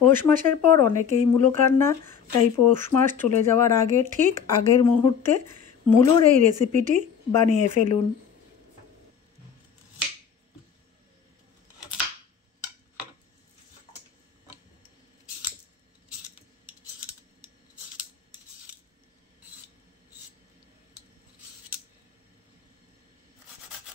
পৌষ মাসের পর অনেকেই মূলো খান না, তাই পৌষ মাস চলে যাওয়ার আগে ঠিক আগের মুহূর্তে মূলোর এই রেসিপিটি বানিয়ে ফেলুন।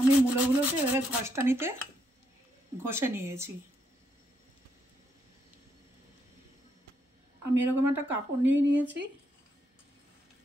আমি মূলোগুলোকে এভাবে ঘষটানিতে ঘষে নিয়েছি। আমি এরকম একটা কাপড় নিয়েছি,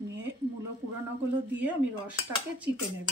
নিয়ে মূলো পুরানোগুলো দিয়ে আমি রসটাকে চিপে নেব।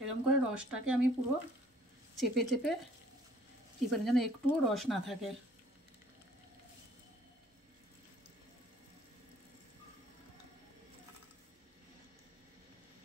এরকম করে রসটাকে আমি পুরো চেপে চেপে চিপে যেন একটুও রস না থাকে।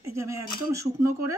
এই যে আমি একদম শুকনো করে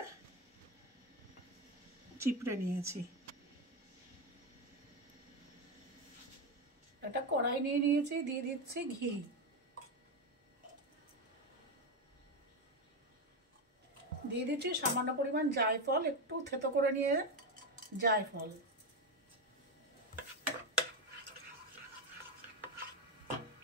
চিপড়ে নিয়েছি। একটা কড়াই নিয়েছি, দিয়ে দিচ্ছি ঘি। দিয়ে দিচ্ছি সামান্য পরিমাণ জায়ফল, একটু থেতো করে নিয়ে জায়ফল।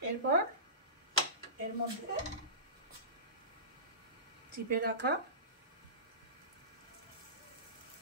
এরপর এর মধ্যে চিপে রাখা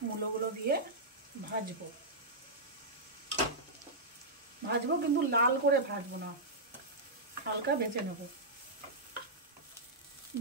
মূলোগুলো দিয়ে ভাজবো। কিন্তু লাল করে ভাজবো না, হালকা ভেজে নেব।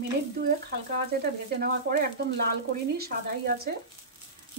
মিনিট দুয়েক হালকা আছে এটা ভেজে নেওয়ার পরে একদম লাল করিনি, সাদাই আছে।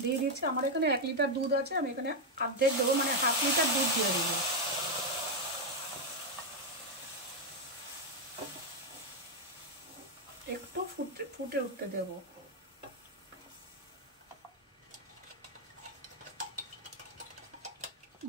দিয়ে দিচ্ছি, আমার এখানে 1 লিটার দুধ আছে, আমি এখানে অর্ধেক দেবো, মানে ½ লিটার দুধ দিয়ে দেবো। একটু ফুটে উঠতে দেব।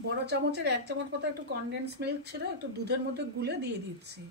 বড় চামচের 1 চামচ মতো একটু কনডেন্স মিল্ক ছিল, একটু দুধের মধ্যে গুলে দিয়ে দিচ্ছি।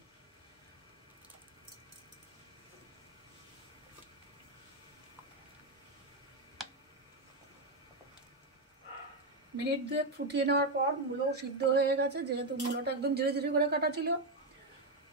মিনিট 2 ফুটিয়ে নেওয়ার পর মূলো সিদ্ধ হয়ে গেছে, যেহেতু মূলোটা একদম ধীরে ধীরে করে কাটা ছিল।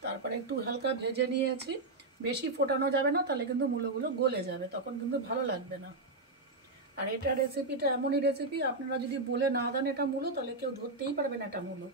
তারপরে একটু হালকা ভেজে নিয়েছি। বেশি ফোটানো যাবে না, তাহলে কিন্তু মূলোগুলো গলে যাবে, তখন কিন্তু ভালো লাগবে না। আর এটা রেসিপিটা এমনই রেসিপি, আপনারা যদি বলে না দেন এটা মূলো, তাহলে কেউ ধরতেই পারবে না এটা মূলো।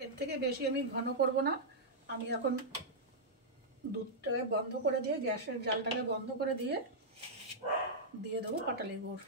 এর থেকে বেশি আমি ঘন করব না। আমি এখন দুধটাকে বন্ধ করে দিয়ে, গ্যাসের জালটাকে বন্ধ করে দিয়ে দেবো পাটালি গুড়।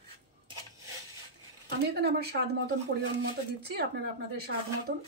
আমি এখানে আমার স্বাদ মতন, পরিমাণ মতো দিচ্ছি। আপনারা আপনাদের স্বাদ মতন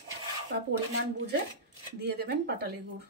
বা পরিমাণ বুঝে দিয়ে দেবেন পাটালি গুড়।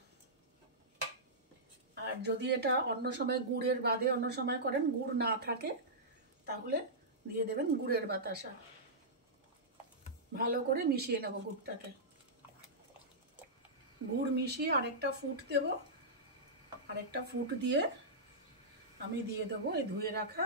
আর যদি এটা অন্য সময় গুড়ের বাদে অন্য সময় করেন, গুড় না থাকে, তাহলে দিয়ে দেবেন গুড়ের বাতাসা। ভালো করে মিশিয়ে নেব গুড়টাকে। গুড় মিশিয়ে আরেকটা ফুট দেব। আরেকটা ফুট দিয়ে আমি দিয়ে দেবো এই ধুয়ে রাখা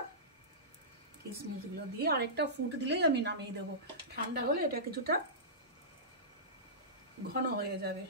কিশমিশগুলো দিয়ে। আরেকটা ফুট দিলেই আমি নামিয়ে দেবো। ঠান্ডা হলে এটা কিছুটা ঘন হয়ে যাবে।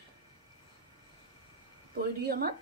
তৈরি আমার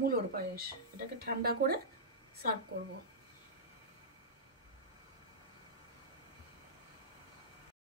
মূলোর পায়েস। এটাকে ঠান্ডা করে সার্ভ করব।